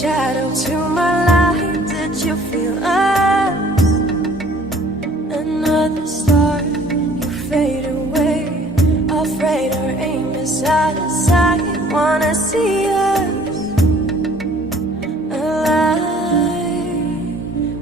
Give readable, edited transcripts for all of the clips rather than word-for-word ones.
shadow to my light. Did you feel us? Another star, you fade away. Afraid our aim is out of sight. Wanna see us alive.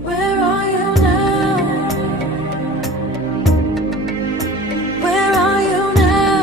Where are you now? Where are you now?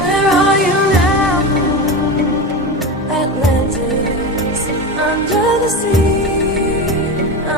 Where are you now? Atlantis, under the sea,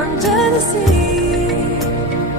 under the sea.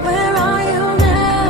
Where are you now?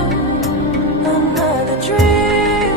Another dream.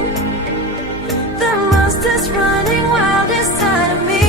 The monster's running wild inside of me.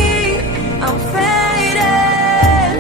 I'm faded.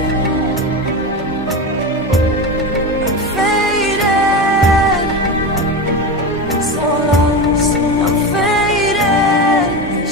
I'm faded. So lost. I'm faded.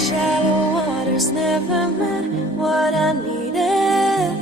Shallow waters never meant what I needed.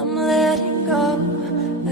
I'm letting go.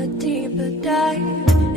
A deeper dive.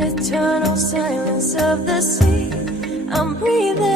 Eternal silence of the sea. I'm breathing.